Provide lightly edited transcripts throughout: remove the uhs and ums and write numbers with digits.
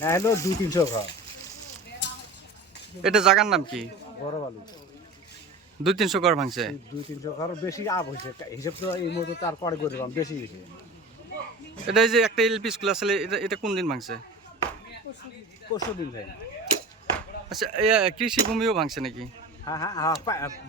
না হলো 200-300 ঘর। এটা জায়গার নাম কি? বড় বালু 200-300 ঘর ভাঙছে। 200-300 ঘর বেশি আপ হয়েছে, হিসেব তো এই মতো তারপরে করলাম বেশি হয়েছে। এটা এই যে একটা এলপি স্কুল আসলে এটা কোন দিন ভাঙছে? পরশু দিন ভাই। আচ্ছা কৃষি ভূমিও ভাঙছে নাকি? হ্যাঁ হ্যাঁ হ্যাঁ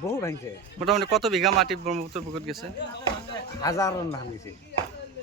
বহু ভাঙছে, মোটামুটি কত বিঘা মাটি ব্রহ্মপুত্র পুকুর গেছে? হাজার ভাঙছে।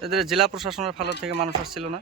এদের জেলা প্রশাসনের ফালার থেকে মানুষ আসছিল না?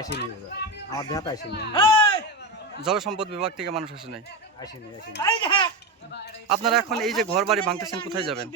আসেনি, আমার দেহাতে আসেনি, জলসম্পদ বিভাগ থেকে মানুষ আসে নাই? আসেনি। আপনারা এখন এই যে ঘর বাড়ি ভাঙতেছেন, কোথায় যাবেন?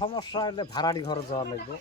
সমস্যা হলে ভাড়াটি ঘরে যাওয়া লাগবে।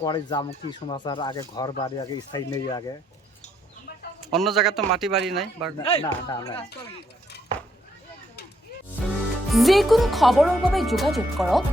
পরে যাবো কি সমাচার, আগে ঘর বাড়ি আগে স্থায়ী নেই আগে। অন্য জায়গায় তো মাটি বাড়ি নাই বা না না না। যিকোনো খবৰৰ বাবে যোগাযোগ কৰক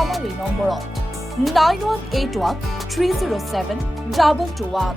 আমাৰ এই নম্বৰত 9181 307 2221।